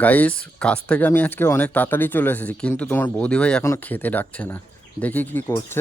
Guys, কাজ থেকে আমি আজকে অনেক তাড়াতাড়ি চলে এসেছি, কিন্তু তোমার বৌদি ভাই এখনো খেতে ডাকছে না। দেখি কি করছে।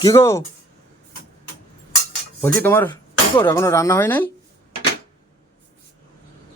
কি গো, বলছি তোমার কি করো, এখনো রান্না হয় নাই?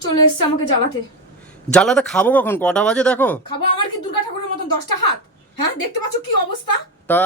চলে এসছে আমাকে জ্বালাতে। জ্বালাতে খাবো কখন? কটা বাজে দেখো। খাবো? আমার কি দুর্গা ঠাকুরের মতন 10টা হাত? হ্যাঁ, দেখতে পাচ্ছ কি অবস্থা? তা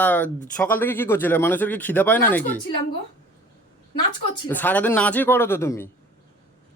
সকাল থেকে কি করছিলে? মানুষের কি খিদে পায় না নাচ নাকি? করছিলাম গো, নাচ করছিলাম। সারাদিন নাচই করো তো তুমি।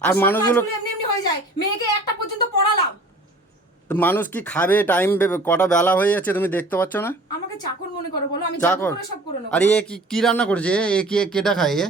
আর সব মানুষগুলো, নাচগুলো এমনি এমনি হয়ে যায়। মেয়েকে একটা পর্যন্ত পড়ালাম। মানুষ কি খাবে? টাইম কটা বেলা হয়ে যাচ্ছে, তুমি দেখতে পাচ্ছ না? আমাকে চাকর মনে করো বলো? আমি জাদু চাকর? করে সব করে নেবো। আরে এ কি রান্না করেছে? কেটা খায় এ?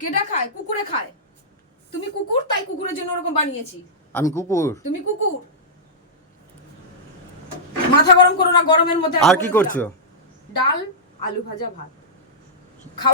কেডা খায়? কুকুরে খায়। তুমি কুকুর, তাই কুকুরের জন্য ওরকম বানিয়েছি। আমি কুকুর? তুমি কুকুর। মাথা গরম করো না, গরমের মধ্যে আর কি করছো? ডাল, আলু ভাজা, ভাত।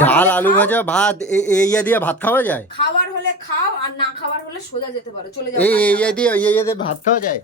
ডাল, আলু ভাজা, ভাত, এই দিয়ে ভাত খাওয়া যায়? খাওয়ার হলে খাও, আর না খাওয়ার হলে সোজা যেতে পারো, চলে যাও। এই দিয়ে ভাত খাওয়া যায়?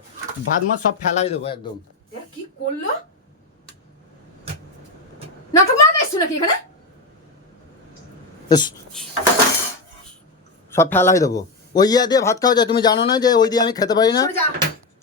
ভাত মাছ সব ফেলাই দেবো একদম। কি করলো? নাটক মারবে এসছো নাকি এখানে? সব ফেলাই দেবো। ওই দিয়ে ভাত খাওয়া যায়? তুমি জানো না যে ওই দিয়ে আমি খেতে পারি না?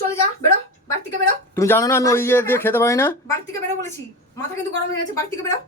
চলে যা, বেরো, বাড়ি থেকে বেরো। তুমি জানো না আমি ওই দিয়ে খেতে পারি না? বাড়ি থেকে বেরো বলেছি। মাথা কিন্তু গরম হয়ে গেছে, বাড়ি থেকে বেরো।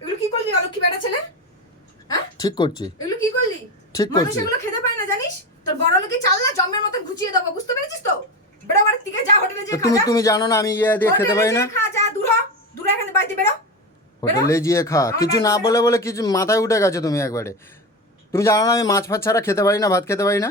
এগুলো কি করলি অলক্ষী বেটা ছেলে? হ্যাঁ, ঠিক করছি। এগুলো কি করলি? ঠিক মানুষ করছি। এগুলো খেতে পারে না জানিস? তোর বড় লোকই চাল না, জম্মের মতন ঘুচিয়ে দেবো, বুঝতে পেরেছিস তো? বেরো বাড়ি থেকে, যা হোটেলে যেয়ে খা। তুমি জানো না আমি দিয়ে খেতে পারি না? খা, যা, দূর হ, দূরে এখানে বাড়িতে বেরো। হোটেলে গিয়ে খা। কিছু না বলে কিছু মাথায় উঠে গেছে তুমি একবারে। তুমি জানো না আমি মাছ ফাছ ছাড়া খেতে পারি না, ভাত খেতে পারি না?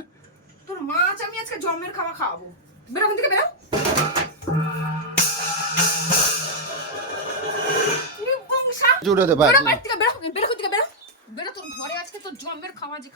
তোর মাছ আমি আজকে জম্মের খাওয়া খাওয়াবো। বেরো ওখান থেকে, বেরো।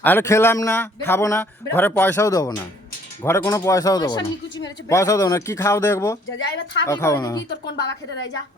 আরে খেলাম না, খাবো না, ঘরে পয়সাও দেবো না, ঘরে কোনো পয়সাও দেবো না, পয়সাও দেবো না। কি খাও দেখবো? খাবো না।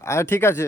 আরে ঠিক আছে,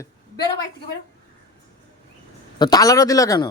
তালাটা দিলা কেন?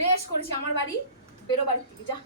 বেশ করেছি, আমার বাড়ি। বেরো বাড়ি থেকে, যা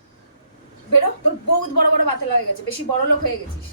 বেরো। তোর বহুত বড় বড় বাতে লাগে গেছে, বেশি বড় লোক হয়ে গেছিস।